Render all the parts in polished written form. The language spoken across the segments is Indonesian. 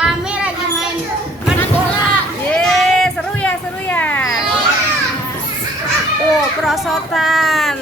Kami lagi main bola. Ye, seru ya, seru ya. Tuh, perosotan.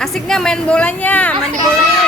Asik nggak main bolanya, mandi bolanya?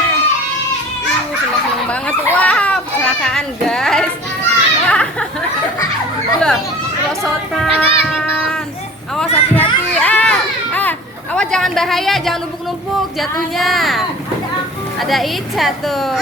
Seneng-seneng banget. Wah, kecelakaan guys. Wah, loh, perosotan. Awas hati-hati. Awas jangan bahaya, jangan numpuk-numpuk jatuhnya. Ada Ica tuh,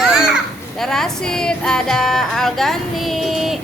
ada Rashid, ada Algani,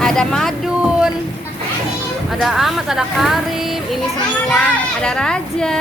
ada Madun, ada Ahmad, ada Karim. Ini semua ada Raja.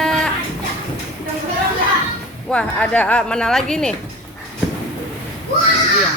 Wah, ada mana lagi nih? Iya.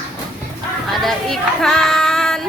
Ada ikan.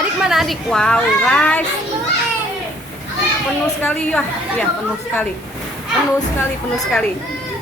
Adik mana adik? Wow guys, penuh sekali ya. Ya penuh sekali. Penuh sekali.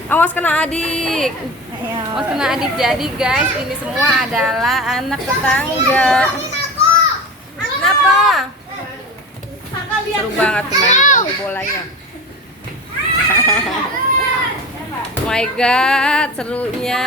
Awas kena adik. Awas kena adik. Jadi guys, ini semua adalah anak tetangga. Kenapa? Seru banget teman bolanya. Oh my god, serunya.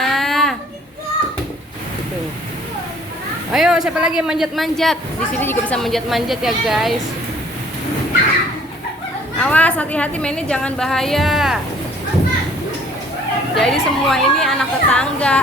Tuh. Ayo, siapa lagi yang manjat-manjat? Di sini juga bisa manjat-manjat ya guys. Awas, hati-hati mainnya, jangan bahaya. Jadi semua ini anak tetangga.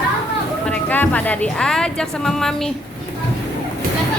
Mereka pada diajak sama mami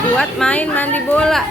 buat main mandi bola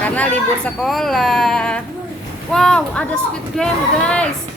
karena libur sekolah. Wow, ada Squid Game guys.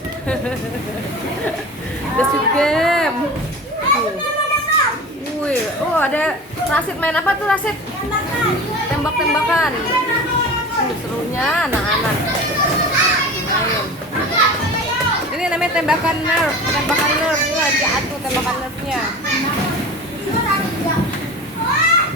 Ada Squid Game. Wih, oh ada Rashid, main apa tuh Rashid? Tembak-tembakan. Serunya anak-anak main. Ini namanya tembakan nerf. Ini lagi atuh tembakan nerfnya.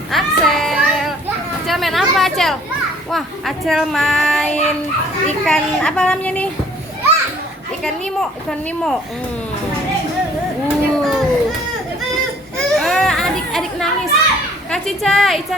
Acel main apa Acel? Wah, Acel main ikan apa namanya nih? Ikan Nemo. Adik nangis. Kasih Ica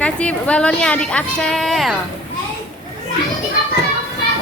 kasih balonnya adik Axel.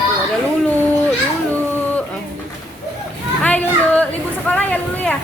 Tuh, ada Lulu. Hai Lulu, libur sekolah ya Lulu ya?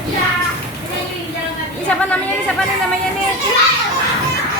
Ini siapa namanya nih?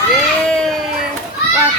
Yeay. Wah,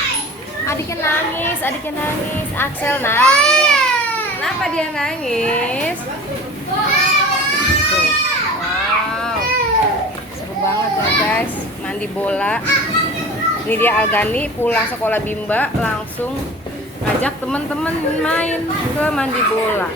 adiknya nangis. Axel nangis. Kenapa dia nangis? Tuh. Wow, seru banget ya guys, mandi bola. Ini dia Algani pulang sekolah Bimba langsung ngajak teman-teman main ke mandi bola.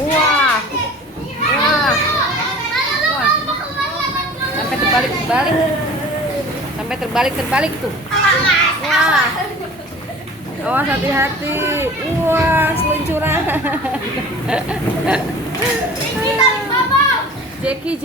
Wah. Sampai terbalik tuh. Wah. Awas hati-hati. Wah, seluncuran. Jackie.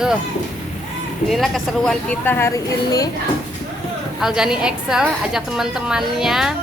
Tuh. Inilah keseruan kita hari ini. Algani Excel ajak teman-temannya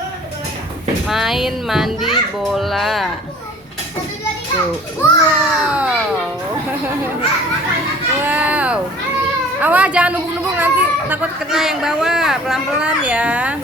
main mandi bola. Tuh. Wow. Awas jangan numpuk-numpuk, nanti takut kena yang bawah. Pelan-pelan ya.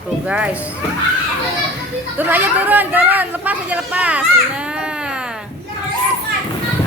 Tuh guys. Turun. Lepas. Nah.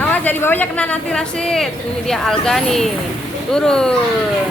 Awas dari bawahnya kena nanti Rashid. Ini dia Algani. Turun.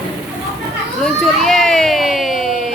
Luncur yeay.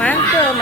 Mantul.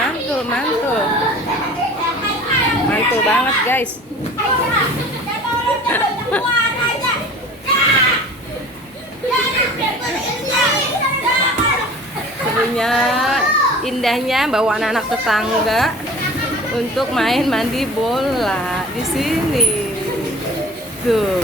Mantul banget guys. Serunya, indahnya bawa anak-anak tetangga untuk main mandi bola di sini. Tuh.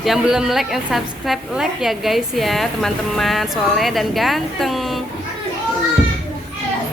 Yang belum like and subscribe, like ya guys ya, teman-teman soleh dan ganteng.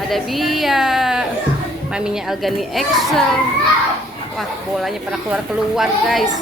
Ada Bia, maminya Algani Excel. Wah, bolanya pada keluar guys.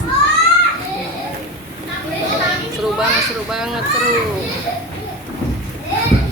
Seru banget.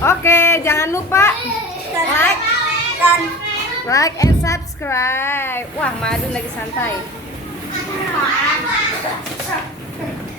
Oke, jangan lupa like and subscribe. Wah, Madun lagi santai.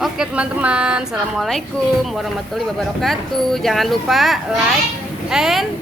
Oke teman-teman, assalamualaikum warahmatullahi wabarakatuh. Jangan lupa like and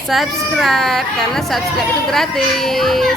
subscribe karena subscribe itu gratis.